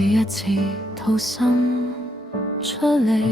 次一次掏心出嚟，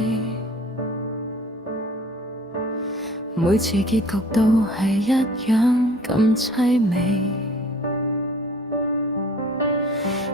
每次結局都係一樣咁凄美。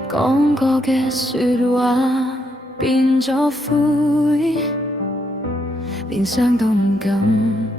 講過嘅說話變咗灰，連想都唔敢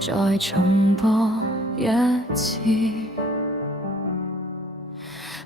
再重播一次。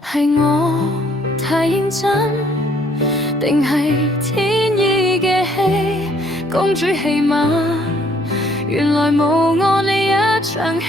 係我太認真，定係天意嘅戲？公主戲碼原來無我你一場戲。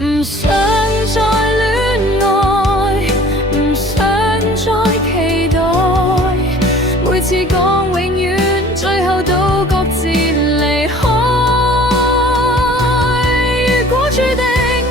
唔想再戀愛，唔想再期待，每次講永遠，最後都各自離開。如果注定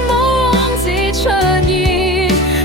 冇王子出現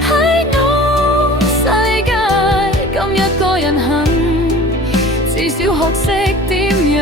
喺我世界，咁一個人行，至少學識點樣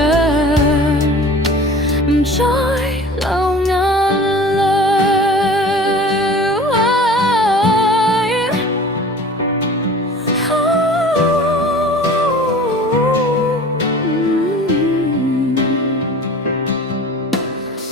唔再流眼。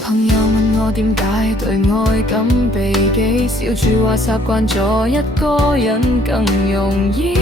朋友問我點解對愛咁避忌，笑住話習慣咗一個人更容易，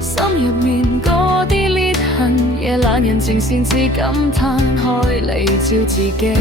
心入面嗰啲裂痕，夜闌人靜先至感嘆開嚟照自己。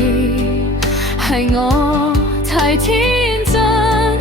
係我太天真，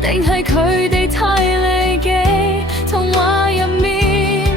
定係佢哋太利己？童話入面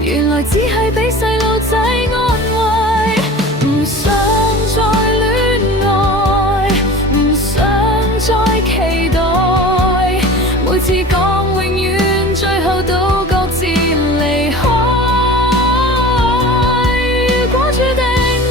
原來只係俾細路仔安慰，唔想再戀愛，唔想再期待，每次講永遠，最後都各自離開。如果注定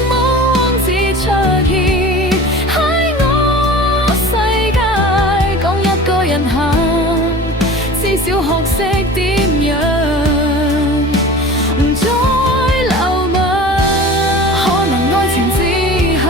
冇王子出現喺我世界，講一個人行，至少學識點樣唔再流氓。可能愛情只係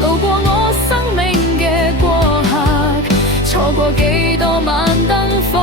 路過我生命嘅過客，錯過幾多晚燈火，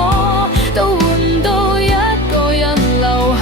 都換唔到一個人留下。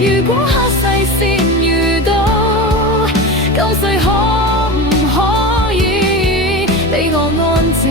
如果下世先遇到，今世可唔可以俾我安靜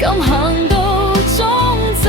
咁行到終站？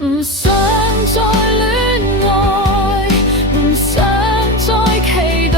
唔想再戀愛，唔想再期待，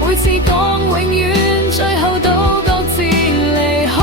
每次講永遠，最後都各自離開。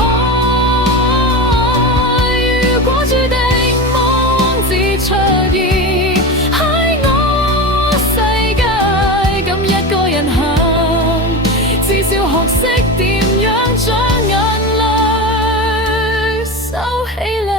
如果注定冇王子出現喺我世界，咁一個人行，至少學識點樣將眼淚收起嚟。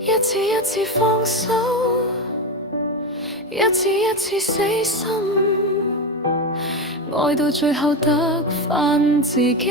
一次一次放手，一次一次死心，愛到最後得返自己，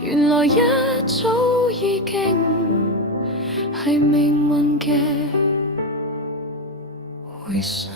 原來一早已經係命運嘅回信。